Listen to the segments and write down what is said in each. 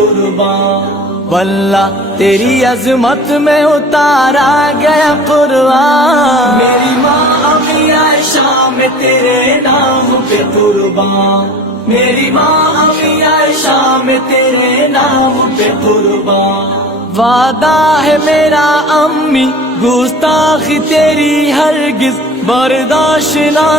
قربان، واللہ تیری عظمت میں اتارا گیا قرآن، میری ماں امی عائشہ میں تیرے نام پہ قربان، میری ماں امی عائشہ میں تیرے نام پہ قربان، وعدہ ہے میرا امی گستاخی تیری ہرگز برداشت نہ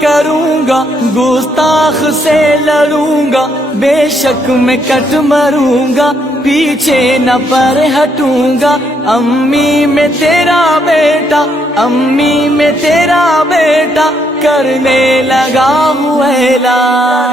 کروں گا، گستاخ سے لڑوں گا، بے شک میں کٹ مروں گا، پیچھے نہ پر ہٹوں گا، امی میں تیرا بیٹا، امی میں تیرا بیٹا کرنے لگا ہوں اعلان،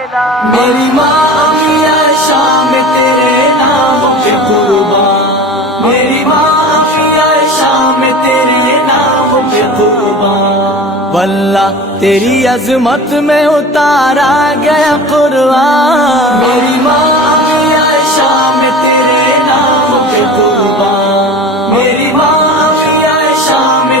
میری ماں امی عائشہ میں تیرے نام پہ قربان، میری ماں امی عائشہ میں تیرے نام پہ قربان، واللہ تیری عظمت میں اتارا گیا قرآن، میری ماں امی عائشہ میں تیرے نام پہ قربان، میری ماں امی عائشہ میں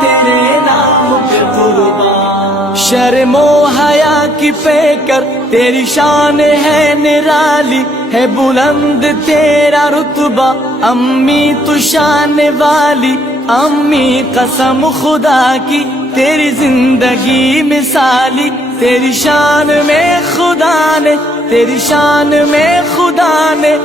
تیرے نام پہ قربان، شرم و حیا کی پیکر تیری شان ہے نرالی، ہے بلند تیرا رتبہ امی تو شان والی، امی قسم خدا کی تیری زندگی مثالی، تیری شان میں خدا نے، تیری شان میں خدا نے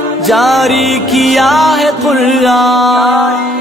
جاری کیا ہے قرآن،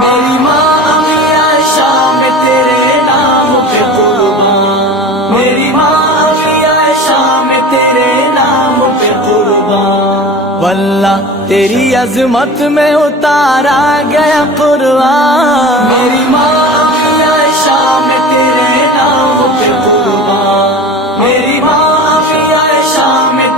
میری ماں امی عائشہ میں تیرے نام پہ قربان، میری ماں امی عائشہ میں تیرے نام پہ قربان، واللہ تیری عظمت میں اتارا گیا قرآن، میری ماں امی عائشہ میں تیرے نام پہ قربان، میری ماں امی عائشہ میں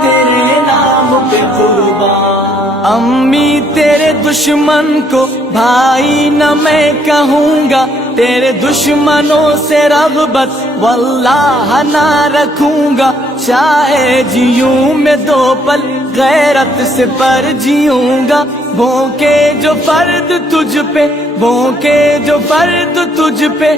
تیرے نام پہ قربان، امی تیرے دشمن کو بھائی نہ میں کہوں گا، تیرے دشمنوں سے رغبت واللہ نہ رکھوں گا، چاہے جیوں میں دو پل غیرت سے پر جیوں گا، بھونکے جو فرد تجھ پہ، بھونکے جو فرد تجھ پہ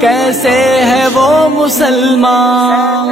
کیسے ہے وہ مسلمان،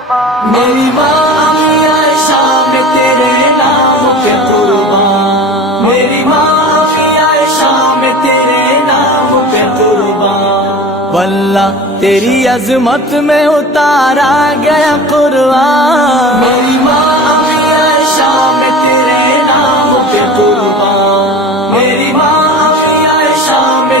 میری ماں امی عائشہ میں تیرے نام پہ قربان، میری ماں امی عائشہ میں تیرے نام پہ قربان، واللہ تیری عظمت میں اتارا گیا قرآن، میری ماں امی عائشہ میں تیرے نام پہ قربان، میری ماں امی عائشہ میں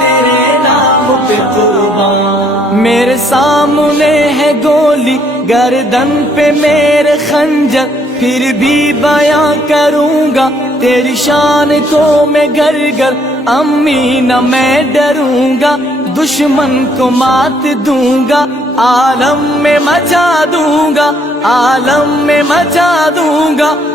تیرے نام پہ قربان، میرے سامنے ہے گولی گردن پہ میرے خنجر، پھر بھی بیاں کروں گا تیری شان کو میں گر گر، امی نہ میں ڈروں گا، دشمن کو مات دوں گا، عالم میں مچا دوں گا، عالم میں مچا دوں گا،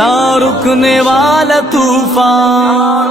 نہ رکنے والا طوفان،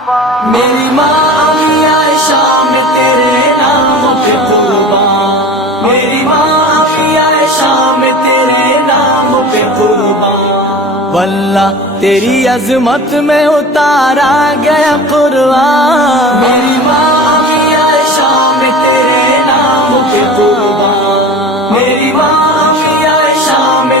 میری ماں امی عائشہ میں تیرے نام پہ قربان، میری ماں امی عائشہ میں تیرے نام پہ قربان، واللہ تیری عظمت میں اتارا گیا قرآن، میری ماں امی عائشہ میں تیرے نام پہ قربان، میری ماں امی عائشہ میں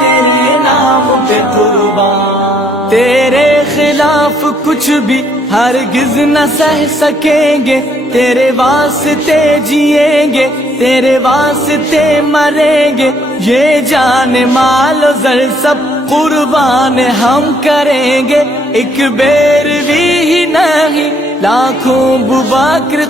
تیرے نام پہ قربان، تیرے خلاف کچھ بھی ہرگز نہ سہ سکیں گے، تیرے واسطے جیئیں گے، تیرے واسطے مریں گے، یہ جان مال و زر سب قربان ہم کریں گے، ایک بیروی ہی نہیں لاکھوں ابوبکر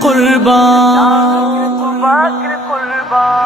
قربان،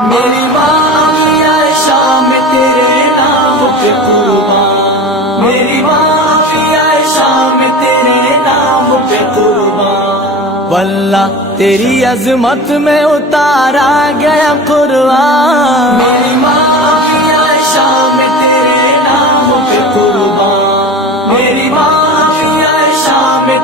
میری ماں امی عائشہ میں تیرے نام پہ قربان، میری ماں امی عائشہ میں تیرے نام پہ قربان، واللہ تیری عظمت میں اتارا گیا قرآن، میری ماں امی عائشہ میں تیرے نام پہ قربان، میری ماں امی عائشہ میں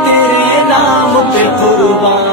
تیرے نام پہ قربان،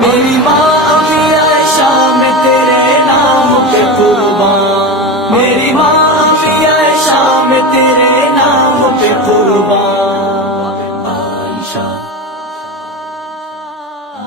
میری ماں امی عائشہ میں تیرے نام پہ قربان، میری ماں امی عائشہ میں تیرے نام پہ قربان، عائشہ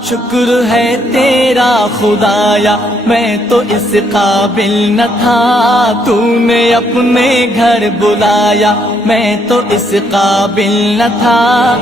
شکر ہے تیرا خدایا، میں تو اس قابل نہ تھا، تو اپنے گھر بلایا میں تو اس قابل نہ تھا،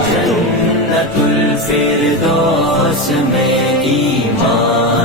جنت الفردوس میں ایمان